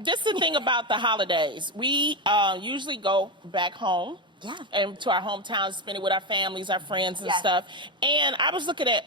Just the thing about the holidays. We usually go back home. Yeah. And to our hometowns, spend it with our families, our friends, and Yes. stuff. And I was looking at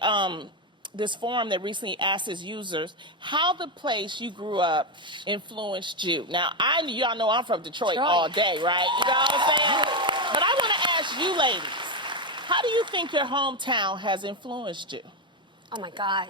this forum that recently asked its users how the place you grew up influenced you. Now, y'all know I'm from Detroit all day, right? You know what I'm saying? But I want to ask you ladies, how do you think your hometown has influenced you? Oh my God.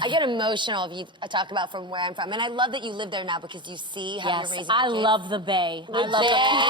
I get emotional if you talk about from where I'm from. And I love that you live there now because you see how you're raising I kids. love the Bay. I love the people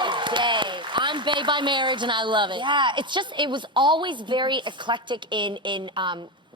in the Bay. I'm Bay by marriage and I love it. Yeah, it was always very eclectic in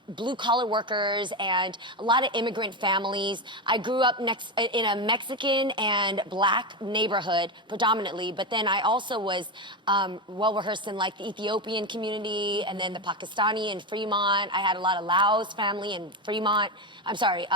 blue-collar workers and a lot of immigrant families. I grew up in a Mexican and black neighborhood predominantly, but then I also was well-rehearsed in like the Ethiopian community and then the Pakistani in Fremont. I had a lot of Laos family in Fremont. I'm sorry,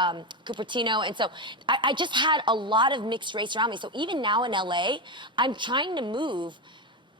Cupertino. And so I just had a lot of mixed race around me. So even now in LA, I'm trying to move.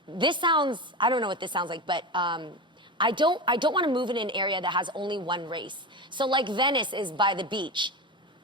I don't know what this sounds like, but I don't want to move in an area that has only one race. So like Venice is by the beach,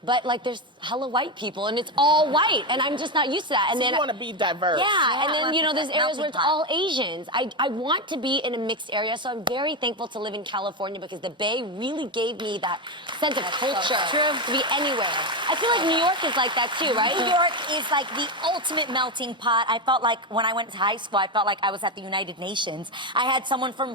but like there's hella white people and it's all white and I'm just not used to that. And So then you want to be diverse. Yeah, and then there's areas where it's all Asians. I want to be in a mixed area, so I'm very thankful to live in California because the Bay really gave me that sense of culture to be anywhere. I feel like New York is like that too, right? New York is like the ultimate melting pot. I felt like when I went to high school, I felt like I was at the United Nations. I had someone from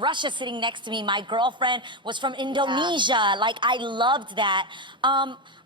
Russia sitting next to me. My girlfriend was from Indonesia. Like, I loved that.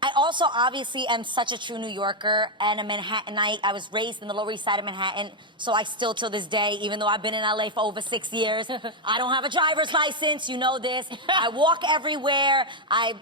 I also obviously am such a true New Yorker and a Manhattanite. I was raised in the Lower East Side of Manhattan, so I still, till this day, even though I've been in LA for over 6 years, I don't have a driver's license, you know this. I walk everywhere. I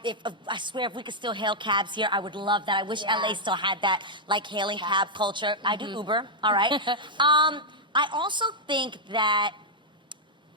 swear, if we could still hail cabs here, I would love that. I wish LA still had that, like, hailing cab culture. I do Uber, all right? I also think that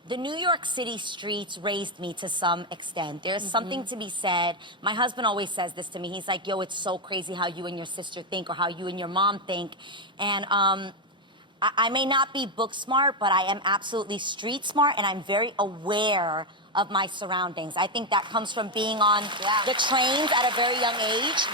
the New York City streets raised me to some extent. There's something to be said. My husband always says this to me. He's like, yo, it's so crazy how you and your sister think or how you and your mom think. And I may not be book smart, but I am absolutely street smart, and I'm very aware of my surroundings. I think that comes from being on the trains at a very young age.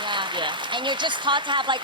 And you're just taught to have like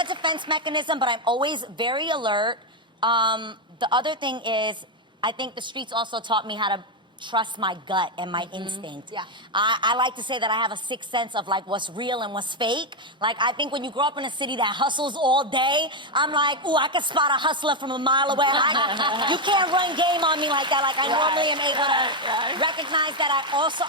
a defense mechanism, but I'm always very alert. The other thing is, I think the streets also taught me how to trust my gut and my instinct. I like to say that I have a sixth sense of like what's real and what's fake. Like, I think when you grow up in a city that hustles all day, I'm like, ooh, I can spot a hustler from a mile away. You can't run game on me like that. Like, I normally am able to recognize that.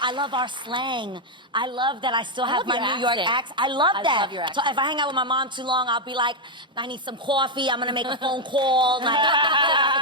I love our slang. I love that I still have my New York accent. I love that. Love your accent. So if I hang out with my mom too long, I'll be like, I need some coffee. I'm gonna make a phone call. Like,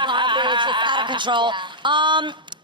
garbage, it's out of control.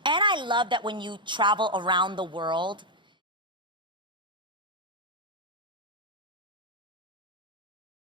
And I love that when you travel around the world,